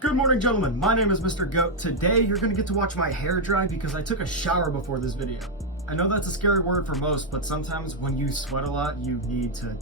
Good morning, gentlemen. My name is MrGoat. Today, you're gonna get to watch my hair dry because I took a shower before this video. I know that's a scary word for most, but sometimes when you sweat a lot, you need to,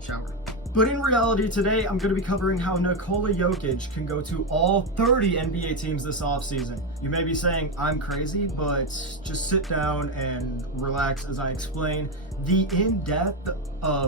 shower. But in reality, today, I'm gonna be covering how Nikola Jokic can go to all 30 NBA teams this offseason. You may be saying, I'm crazy, but just sit down and relax as I explain the in-depth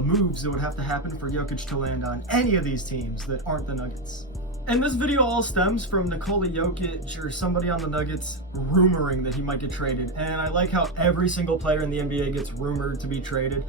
moves that would have to happen for Jokic to land on any of these teams that aren't the Nuggets. And this video all stems from Nikola Jokic or somebody on the Nuggets rumoring that he might get traded. And I like how every single player in the NBA gets rumored to be traded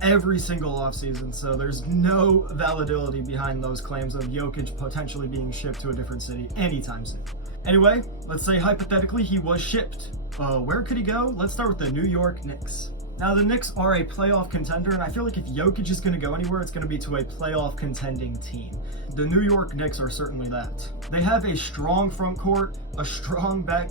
every single offseason. So there's no validity behind those claims of Jokic potentially being shipped to a different city anytime soon. Anyway, let's say hypothetically he was shipped. Where could he go? Let's start with the New York Knicks. Now, the Knicks are a playoff contender, and I feel like if Jokic is going to go anywhere, it's going to be to a playoff contending team. The New York Knicks are certainly that. They have a strong front court, a strong back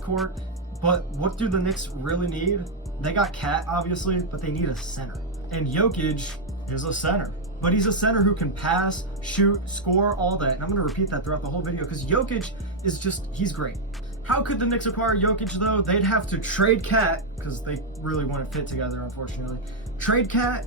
court, but what do the Knicks really need? They got Cat, obviously, but they need a center. And Jokic is a center. But he's a center who can pass, shoot, score, all that. And I'm going to repeat that throughout the whole video because Jokic is he's great. How could the Knicks acquire Jokic, though? They'd have to trade Cat, because they really wouldn't fit together, unfortunately. Trade Cat,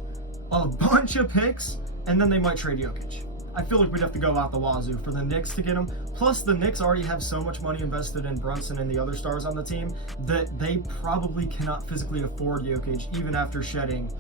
a bunch of picks, and then they might trade Jokic. I feel like we'd have to go out the wazoo for the Knicks to get him. Plus, the Knicks already have so much money invested in Brunson and the other stars on the team that they probably cannot physically afford Jokic, even after shedding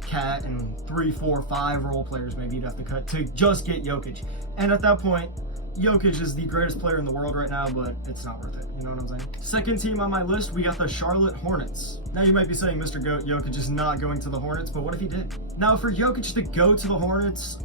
Cat and 3, 4, 5 role players maybe you'd have to cut to just get Jokic. And at that point, Jokic is the greatest player in the world right now, but it's not worth it. You know what I'm saying? Second team on my list, we got the Charlotte Hornets. Now you might be saying, MrGoat, Jokic is not going to the Hornets, but what if he did? Now for Jokic to go to the Hornets,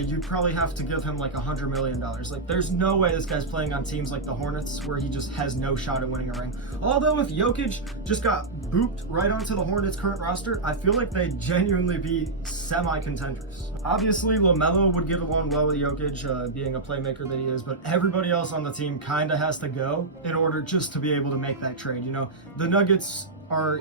you'd probably have to give him like $100 million. Like, there's no way this guy's playing on teams like the Hornets where he just has no shot at winning a ring. Although if Jokic just got booped right onto the Hornets' current roster, I feel like they'd genuinely be semi-contenders. Obviously, LaMelo would get along well with Jokic, being a playmaker that he is, but everybody else on the team kind of has to go in order just to be able to make that trade. You know, the Nuggets are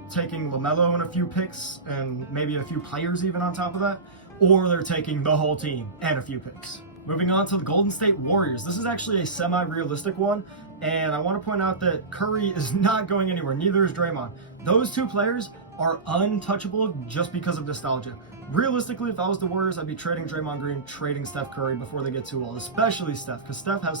taking LaMelo and a few picks and maybe a few players even on top of that, or they're taking the whole team and a few picks. Moving on to the Golden State Warriors. This is actually a semi-realistic one, and I want to point out that Curry is not going anywhere. Neither is Draymond. Those two players are untouchable just because of nostalgia. Realistically, if I was the Warriors, I'd be trading Draymond Green, trading Steph Curry before they get too old, especially Steph, because Steph has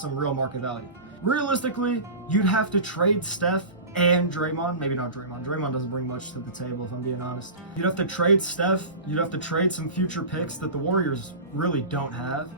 some real market value. Realistically, you'd have to trade Steph and Draymond. Maybe not Draymond. Draymond doesn't bring much to the table, if I'm being honest. You'd have to trade Steph. You'd have to trade some future picks that the Warriors really don't have.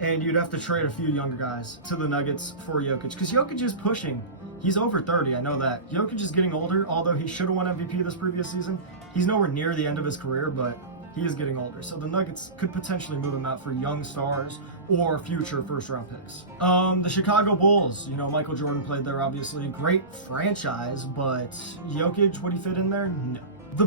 And you'd have to trade a few younger guys to the Nuggets for Jokic. Because Jokic is pushing. He's over 30, I know that. Jokic is getting older, although he should have won MVP this previous season. He's nowhere near the end of his career, but he is getting older. So the Nuggets could potentially move him out for young stars or future first-round picks. The Chicago Bulls, you know, Michael Jordan played there, obviously. Great franchise, but Jokic, would he fit in there? No. The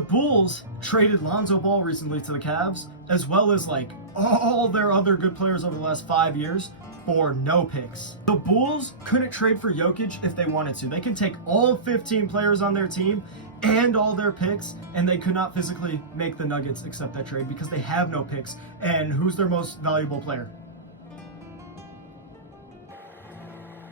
Bulls traded Lonzo Ball recently to the Cavs, as well as like all their other good players over the last 5 years for no picks. The Bulls couldn't trade for Jokic if they wanted to. They can take all 15 players on their team and all their picks, and they could not physically make the Nuggets accept that trade because they have no picks. And who's their most valuable player?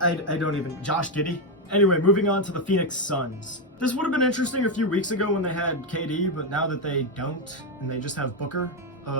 I don't even, Josh Giddey? Anyway, moving on to the Phoenix Suns. This would have been interesting a few weeks ago when they had KD, but now that they don't, and they just have Booker,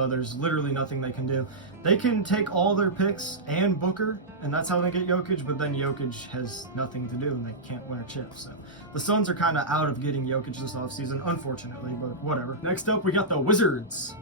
there's literally nothing they can do. They can take all their picks and Booker, and that's how they get Jokic, but then Jokic has nothing to do, and they can't win a chip. So the Suns are kind of out of getting Jokic this offseason, unfortunately, but whatever. Next up, we got the Wizards.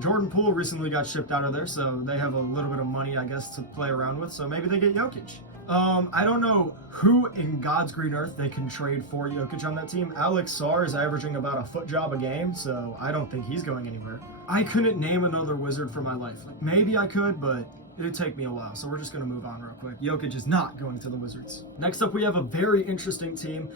Jordan Poole recently got shipped out of there, so they have a little bit of money, I guess, to play around with, so maybe they get Jokic. I don't know who in God's green earth they can trade for Jokic on that team. Alex Sarr is averaging about a foot job a game, so I don't think he's going anywhere. I couldn't name another Wizard for my life. Like, maybe I could, but it'd take me a while, so we're just going to move on real quick. Jokic is not going to the Wizards. Next up, we have a very interesting team,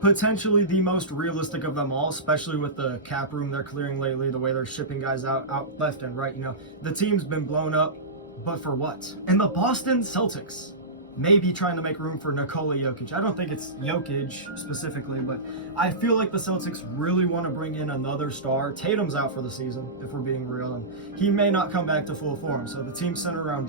potentially the most realistic of them all, especially with the cap room they're clearing lately, the way they're shipping guys out left and right. You know, the team's been blown up, but for what? And the Boston Celtics. maybe trying to make room for Nikola Jokic. I don't think it's Jokic specifically, but I feel like the Celtics really want to bring in another star. Tatum's out for the season, if we're being real, and he may not come back to full form. So the team centered around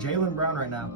Jaylen Brown right now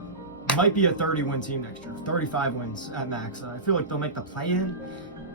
might be a 30-win team next year, 35 wins at max. I feel like they'll make the play-in,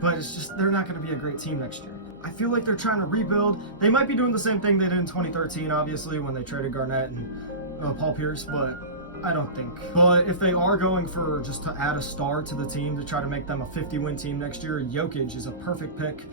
but it's just they're not going to be a great team next year. I feel like they're trying to rebuild. They might be doing the same thing they did in 2013, obviously, when they traded Garnett and Paul Pierce, but I don't think. But if they are going for just to add a star to the team to try to make them a 50-win team next year, Jokic is a perfect pick.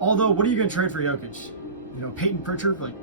Although, what are you going to trade for Jokic? You know, Peyton Pritchard? Like,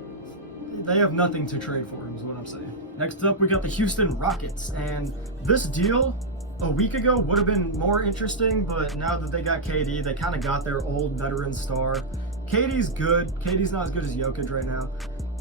they have nothing to trade for him, is what I'm saying. Next up, we got the Houston Rockets, and this deal a week ago would have been more interesting, but now that they got KD, they kind of got their old veteran star. KD's good. KD's not as good as Jokic right now.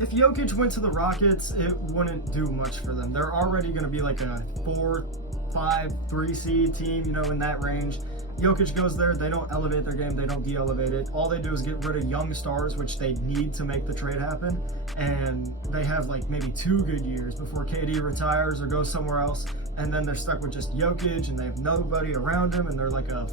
If Jokic went to the Rockets, it wouldn't do much for them. They're already going to be like a 4-5-3 seed team, you know, in that range. Jokic goes there, they don't elevate their game, they don't de-elevate it. All they do is get rid of young stars, which they need to make the trade happen. And they have like maybe 2 good years before KD retires or goes somewhere else. And then they're stuck with just Jokic and they have nobody around him, and they're like a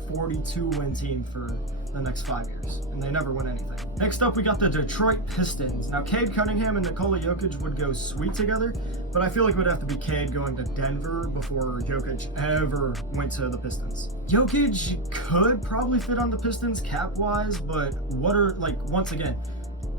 42-win team for the next 5 years. And they never win anything. Next up, we got the Detroit Pistons. Now, Cade Cunningham and Nikola Jokic would go sweet together, but I feel like it would have to be Cade going to Denver before Jokic ever went to the Pistons. Jokic could probably fit on the Pistons cap-wise, but what are, like, once again,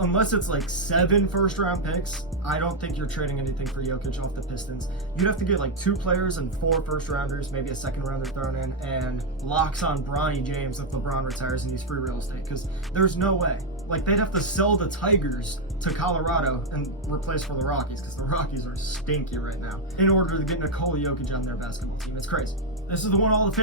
unless it's like 7 first-round picks, I don't think you're trading anything for Jokic off the Pistons. You'd have to get like 2 players and 4 first-rounders, maybe a second-rounder thrown in, and locks on Bronny James if LeBron retires and he's free real estate, because there's no way. Like, they'd have to sell the Tigers to Colorado and replace for the Rockies, because the Rockies are stinky right now, in order to get Nikola Jokic on their basketball team. It's crazy. This is the one all the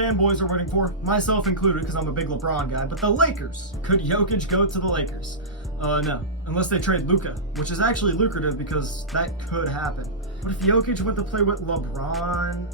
fanboys are waiting for, myself included, because I'm a big LeBron guy, but the Lakers. Could Jokic go to the Lakers? No, unless they trade Luka, which is actually lucrative because that could happen. But if Jokic went to play with LeBron,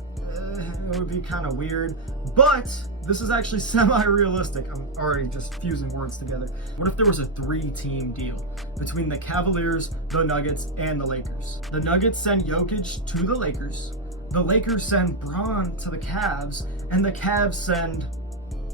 it would be kind of weird. But this is actually semi-realistic. I'm already just fusing words together. What if there was a 3-team deal between the Cavaliers, the Nuggets, and the Lakers? The Nuggets send Jokic to the Lakers send Bron to the Cavs, and the Cavs send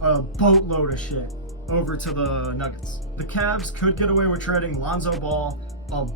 a boatload of shit over to the Nuggets. The Cavs could get away with trading Lonzo Ball a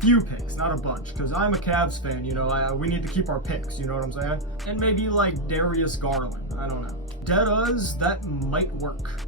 few picks, not a bunch, because I'm a Cavs fan, you know, we need to keep our picks, you know what I'm saying? And maybe like Darius Garland, I don't know. Deadads, that might work.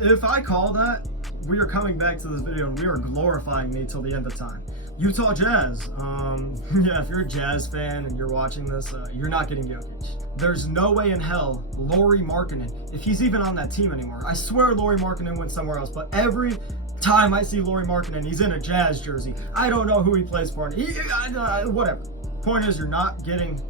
If I call that, we are coming back to this video and we are glorifying me till the end of time. Utah Jazz. Yeah, if you're a Jazz fan and you're watching this, you're not getting Jokic. There's no way in hell Lauri Markkanen, if he's even on that team anymore. I swear Lauri Markkanen went somewhere else, but every time I see Lauri Markkanen, he's in a Jazz jersey. I don't know who he plays for. Whatever. Point is, you're not getting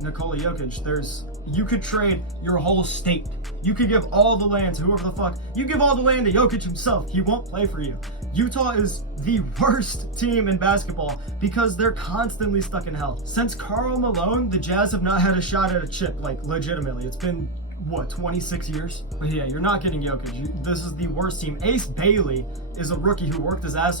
Nikola Jokic. You could trade your whole state. You could give all the land to whoever the fuck. You give all the land to Jokic himself. He won't play for you. Utah is the worst team in basketball because they're constantly stuck in hell. Since Karl Malone, the Jazz have not had a shot at a chip, like legitimately. It's been, what, 26 years? But yeah, you're not getting Jokic. This is the worst team. Ace Bailey is a rookie who worked his ass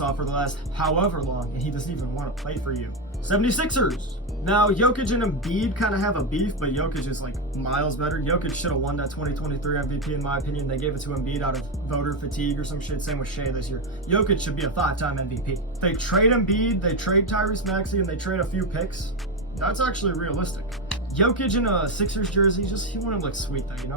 off for the last however long, and he doesn't even want to play for you. 76ers. Now, Jokic and Embiid kind of have a beef, but Jokic is like miles better. Jokic should have won that 2023 MVP in my opinion. They gave it to Embiid out of voter fatigue or some shit. Same with Shea this year. Jokic should be a 5-time MVP. If they trade Embiid, they trade Tyrese Maxey, and they trade a few picks, that's actually realistic. Jokic in a Sixers jersey, he wouldn't look sweet though, you know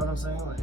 what I'm saying? Like,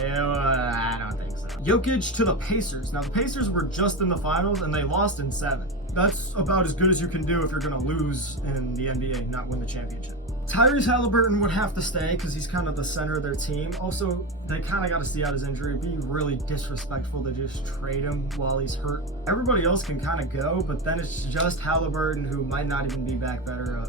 I don't think so. Jokic to the Pacers. Now, the Pacers were just in the finals, and they lost in 7. That's about as good as you can do if you're going to lose in the NBA, not win the championship. Tyrese Halliburton would have to stay because he's kind of the center of their team. Also, they kind of got to see out his injury. It'd be really disrespectful to just trade him while he's hurt. Everybody else can kind of go, but then it's just Halliburton, who might not even be back better.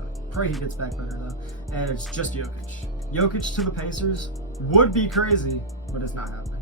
Pray he gets back better, though. And it's just Jokic. Jokic to the Pacers would be crazy, but it's not happening.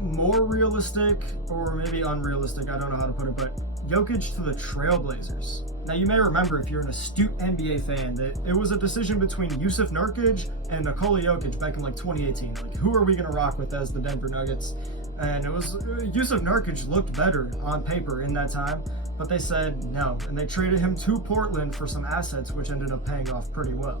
More realistic, or maybe unrealistic, I don't know how to put it, but Jokic to the Trailblazers. Now, you may remember, if you're an astute NBA fan, that it was a decision between Yusuf Nurkic and Nikola Jokic back in like 2018. Like, who are we going to rock with as the Denver Nuggets? And it was Yusuf Nurkic looked better on paper in that time, but they said no, and they traded him to Portland for some assets, which ended up paying off pretty well.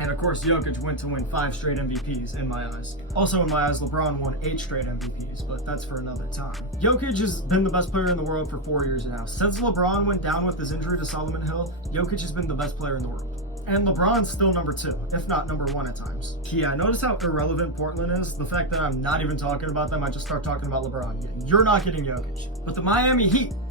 And of course, Jokic went to win 5 straight MVPs in my eyes. Also in my eyes, LeBron won 8 straight MVPs, but that's for another time. Jokic has been the best player in the world for 4 years now. Since LeBron went down with his injury to Solomon Hill, Jokic has been the best player in the world. And LeBron's still number 2, if not number 1 at times. Yeah, notice how irrelevant Portland is? The fact that I'm not even talking about them, I just start talking about LeBron. You're not getting Jokic. But the Miami Heat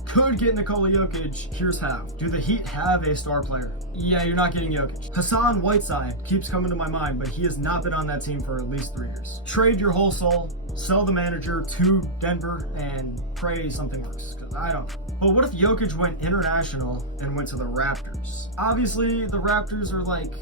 could get Nikola Jokic. Here's how. Do the Heat have a star player? Yeah, you're not getting Jokic. Hassan Whiteside keeps coming to my mind, but he has not been on that team for at least 3 years. Trade your whole soul, sell the manager to Denver, and pray something works, because I don't know. But what if Jokic went international and went to the Raptors? Obviously, the Raptors are like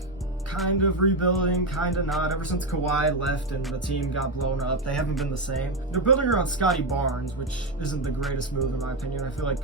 kind of rebuilding, kind of not. Ever since Kawhi left and the team got blown up, they haven't been the same. They're building around Scotty Barnes, which isn't the greatest move in my opinion. I feel like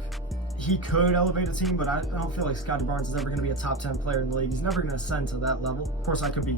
he could elevate a team, but I don't feel like Scotty Barnes is ever going to be a top 10 player in the league. He's never going to ascend to that level. Of course, I could be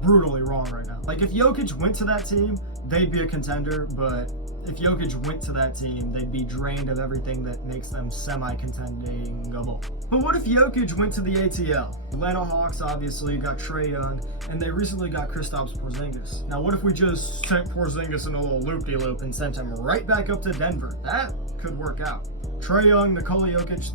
brutally wrong right now. Like, if Jokic went to that team, they'd be a contender, but if Jokic went to that team, they'd be drained of everything that makes them semi-contending-able. But what if Jokic went to the ATL? Atlanta Hawks obviously got Trae Young, and they recently got Kristaps Porzingis. Now, what if we just sent Porzingis in a little loop-de-loop and sent him right back up to Denver? That could work out. Trae Young, Nikola Jokic.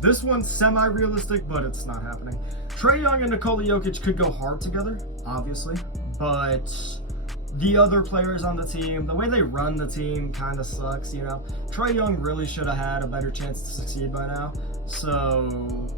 This one's semi-realistic, but it's not happening. Trae Young and Nikola Jokic could go hard together, obviously, but the other players on the team, the way they run the team kind of sucks, you know. Trae Young really should have had a better chance to succeed by now, so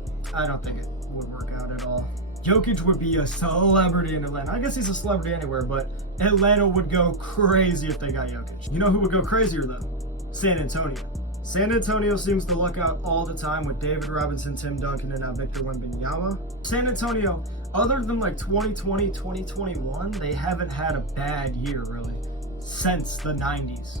I don't think it would work out at all. Jokic would be a celebrity in Atlanta. I guess he's a celebrity anywhere, but Atlanta would go crazy if they got Jokic. You know who would go crazier though? San Antonio. San Antonio seems to luck out all the time with David Robinson, Tim Duncan, and now Victor Wembanyama. San Antonio, other than like 2020, 2021, they haven't had a bad year really since the 90s.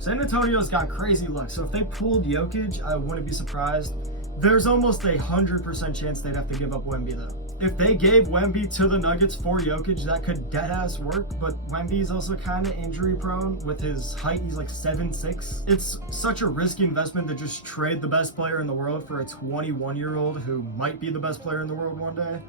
San Antonio's got crazy luck, so if they pulled Jokic, I wouldn't be surprised. There's almost 100% chance they'd have to give up Wemby though. If they gave Wemby to the Nuggets for Jokic, that could deadass work, but Wemby's also kind of injury prone with his height. He's like 7'6". It's such a risky investment to just trade the best player in the world for a 21-year-old who might be the best player in the world one day.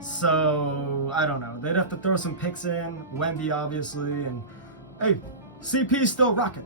So, I don't know. They'd have to throw some picks in, Wemby obviously, and hey, CP's still rocking.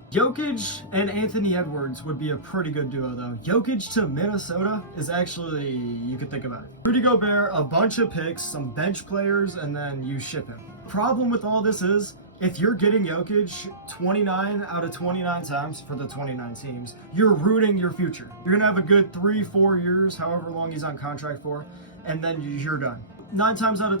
Jokic and Anthony Edwards would be a pretty good duo though. Jokic to Minnesota is actually, you could think about it. Rudy Gobert, a bunch of picks, some bench players, and then you ship him. Problem with all this is, if you're getting Jokic 29 out of 29 times for the 29 teams, you're rooting your future. You're gonna have a good 3-4 years, however long he's on contract for, and then you're done. 9 times out of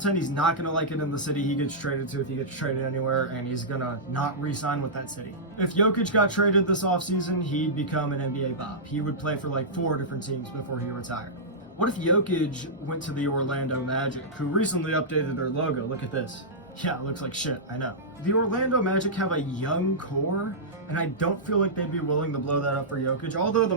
10, he's not going to like it in the city he gets traded to if he gets traded anywhere, and he's going to not re-sign with that city. If Jokic got traded this offseason, he'd become an NBA Bob. He would play for like 4 different teams before he retired. What if Jokic went to the Orlando Magic, who recently updated their logo? Look at this. Yeah, it looks like shit, I know. The Orlando Magic have a young core, and I don't feel like they'd be willing to blow that up for Jokic, although the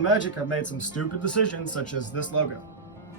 Magic have made some stupid decisions, such as this logo.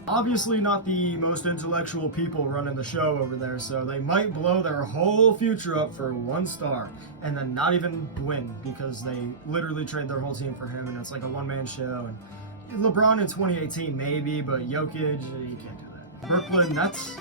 Obviously not the most intellectual people running the show over there, so they might blow their whole future up for 1 star and then not even win because they literally trade their whole team for him and it's like a one-man show. And LeBron in 2018 maybe, but Jokic, you can't do that. Brooklyn Nets.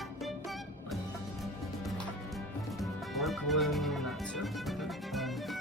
Brooklyn Nets, yep.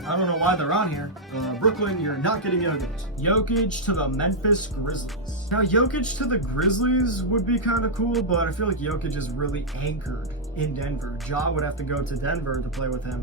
I don't know why they're on here. Brooklyn, you're not getting Jokic. Jokic to the Memphis Grizzlies. Now, Jokic to the Grizzlies would be kind of cool, but I feel like Jokic is really anchored in Denver. Ja would have to go to Denver to play with him,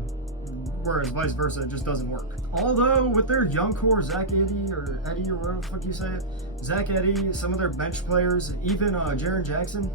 whereas vice versa, it just doesn't work. Although, with their young core, Zach Edey, or whatever the fuck you say it, Zach Edey, some of their bench players, even Jaren Jackson,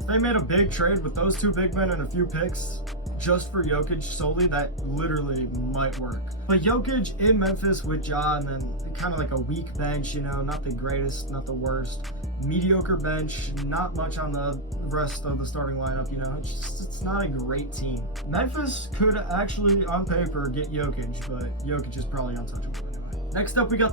if they made a big trade with those 2 big men and a few picks, just for Jokic solely, that literally might work. But Jokic in Memphis with Ja, and then kind of like a weak bench, you know, not the greatest, not the worst. Mediocre bench, not much on the rest of the starting lineup, you know, it's not a great team. Memphis could actually, on paper, get Jokic, but Jokic is probably untouchable anyway. Next up, we got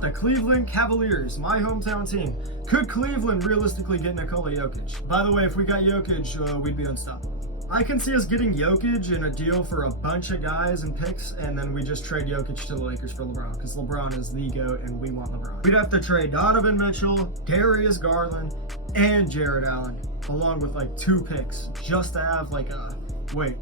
the Cleveland Cavaliers, my hometown team. Could Cleveland realistically get Nikola Jokic? By the way, if we got Jokic, we'd be unstoppable. I can see us getting Jokic in a deal for a bunch of guys and picks, and then we just trade Jokic to the Lakers for LeBron, because LeBron is the GOAT and we want LeBron. We'd have to trade Donovan Mitchell, Darius Garland, and Jared Allen, along with like 2 picks, just to have like a, wait,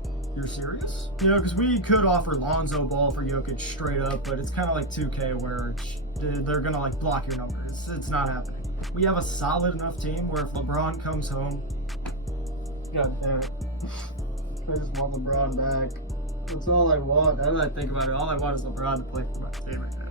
you're serious? You know, because we could offer Lonzo Ball for Jokic straight up, but it's kind of like 2K where they're going to like block your numbers. It's not happening. We have a solid enough team where if LeBron comes home, God damn it. I just want LeBron back. That's all I want. Now that I think about it, all I want is LeBron to play for my team right now.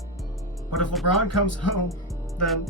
But if LeBron comes home, then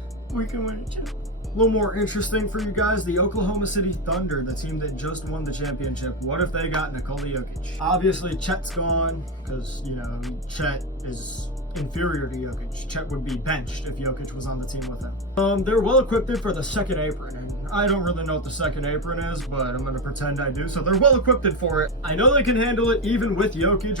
we can win a chip. A little more interesting for you guys, the Oklahoma City Thunder, the team that just won the championship. What if they got Nikola Jokic? Obviously, Chet's gone because, you know, Chet is inferior to Jokic. Chet would be benched if Jokic was on the team with him. They're well equipped for the second apron, and I don't really know what the second apron is, but I'm going to pretend I do. So they're well equipped for it. I know they can handle it even with Jokic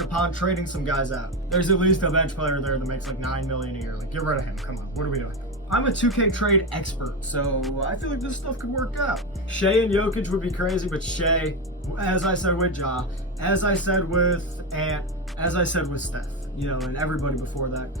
upon trading some guys out. There's at least a bench player there that makes like $9 million a year. Like, get rid of him. Come on. What are we doing? I'm a 2K trade expert, so I feel like this stuff could work out. Shea and Jokic would be crazy, but Shea, as I said with Ja, as I said with Ant, as I said with Steph, you know, and everybody before that,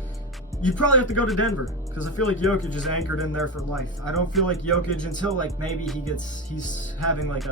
you'd probably have to go to Denver, because I feel like Jokic is anchored in there for life. I don't feel like Jokic until like maybe he's having like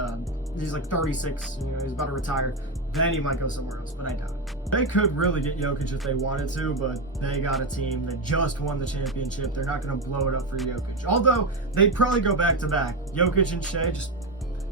he's like 36, you know, he's about to retire. Then he might go somewhere else, but I doubt it. They could really get Jokic if they wanted to, but they got a team that just won the championship. They're not going to blow it up for Jokic. Although, they'd probably go back-to-back. Jokic and Shea, just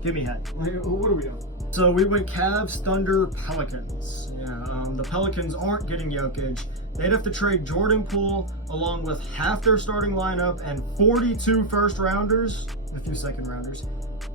give me head. What are we doing? So we went Cavs, Thunder, Pelicans. Yeah, the Pelicans aren't getting Jokic. They'd have to trade Jordan Poole along with half their starting lineup and 42 first-rounders, a few second-rounders,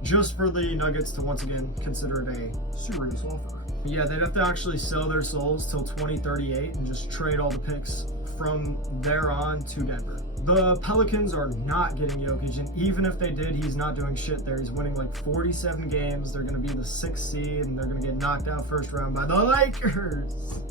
just for the Nuggets to once again consider it a serious offer. Yeah, they'd have to actually sell their souls till 2038 and just trade all the picks from there on to Denver. The Pelicans are not getting Jokic, and even if they did, he's not doing shit there. He's winning like 47 games. They're going to be the 6th seed, and they're going to get knocked out first round by the Lakers.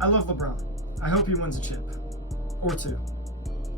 I love LeBron. I hope he wins a chip. Or 2.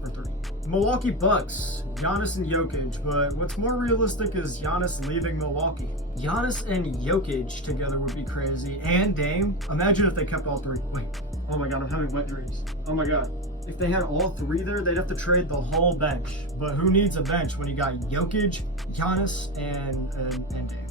Or 3. Milwaukee Bucks, Giannis and Jokic, but what's more realistic is Giannis leaving Milwaukee. Giannis and Jokic together would be crazy, and Dame. Imagine if they kept all 3. Wait, oh my god, I'm having wet dreams. Oh my god. If they had all 3 there, they'd have to trade the whole bench. But who needs a bench when you got Jokic, Giannis, and Dame?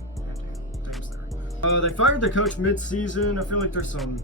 Dame's there. They fired the coach mid-season. I feel like there's some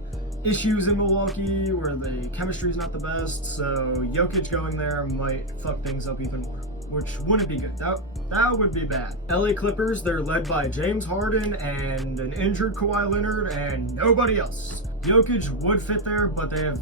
issues in Milwaukee where the chemistry is not the best, so Jokic going there might fuck things up even more, which wouldn't be good. That would be bad. LA Clippers, they're led by James Harden and an injured Kawhi Leonard and nobody else. Jokic would fit there, but they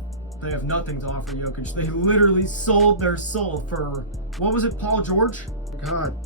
have nothing to offer Jokic. They literally sold their soul for, what was it, Paul George? God,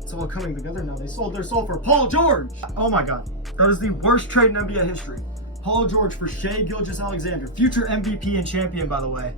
it's all coming together now. They sold their soul for Paul George. Oh my god, that is the worst trade in NBA history. Paul George for Shai Gilgeous-Alexander, future MVP and champion, by the way.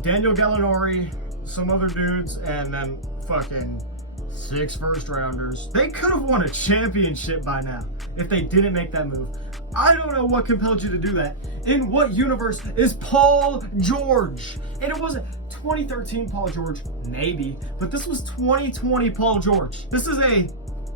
Daniel Gallinari, some other dudes, and then fucking 6 first-rounders. They could have won a championship by now if they didn't make that move. I don't know what compelled you to do that. In what universe is Paul George? And it wasn't 2013 Paul George, maybe, but this was 2020 Paul George. This is a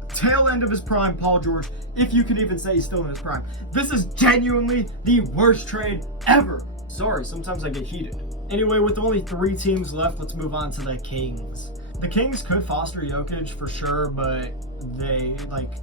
tail end of his prime Paul George, if you can even say he's still in his prime. This is genuinely the worst trade ever. Sorry, sometimes I get heated. Anyway, with only 3 teams left, let's move on to the Kings. The Kings could foster Jokic for sure, but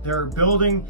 they're building.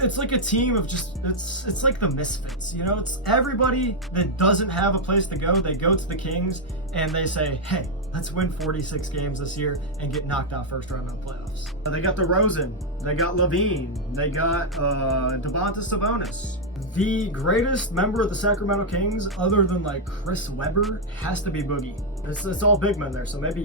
It's like a team of just, it's like the Misfits, you know? It's everybody that doesn't have a place to go, they go to the Kings and they say, hey, let's win 46 games this year and get knocked out first round of the playoffs. They got DeRozan, they got LaVine, they got Domantas Sabonis. The greatest member of the Sacramento Kings, other than like Chris Webber, has to be Boogie. It's all big men there, so maybe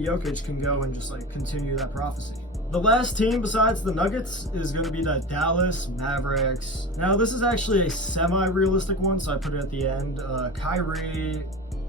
Jokic can go and just like continue that prophecy. The last team besides the Nuggets is going to be the Dallas Mavericks. Now, this is actually a semi-realistic one, so I put it at the end. Kyrie,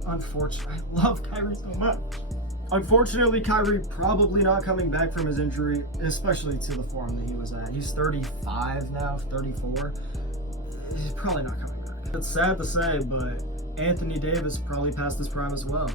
unfortunately, I love Kyrie so much. Unfortunately, Kyrie probably not coming back from his injury, especially to the form that he was at. He's 35 now, 34. He's probably not coming back. It's sad to say, but Anthony Davis probably past his prime as well.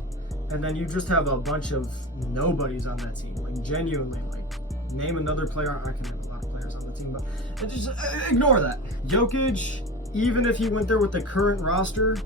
And then you just have a bunch of nobodies on that team, like genuinely, like Name another player. I can name a lot of players on the team, but just ignore that. Jokic, even if he went there with the current roster,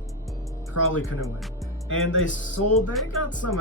probably couldn't win. And they got some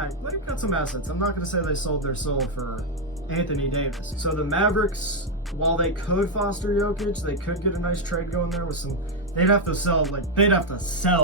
assets. I'm not going to say they sold their soul for Anthony Davis. So the Mavericks, while they could foster Jokic, they could get a nice trade going there with some, they'd have to sell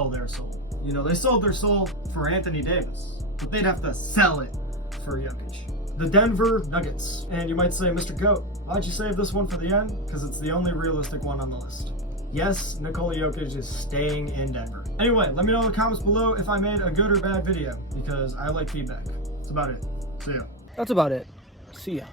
their soul. You know, they sold their soul for Anthony Davis, but they'd have to sell it for Jokic. The Denver Nuggets. And you might say, Mr. Goat, why'd you save this one for the end? Because it's the only realistic one on the list. Yes, Nikola Jokic is staying in Denver. Anyway, let me know in the comments below if I made a good or bad video, because I like feedback. That's about it. See ya. That's about it. See ya.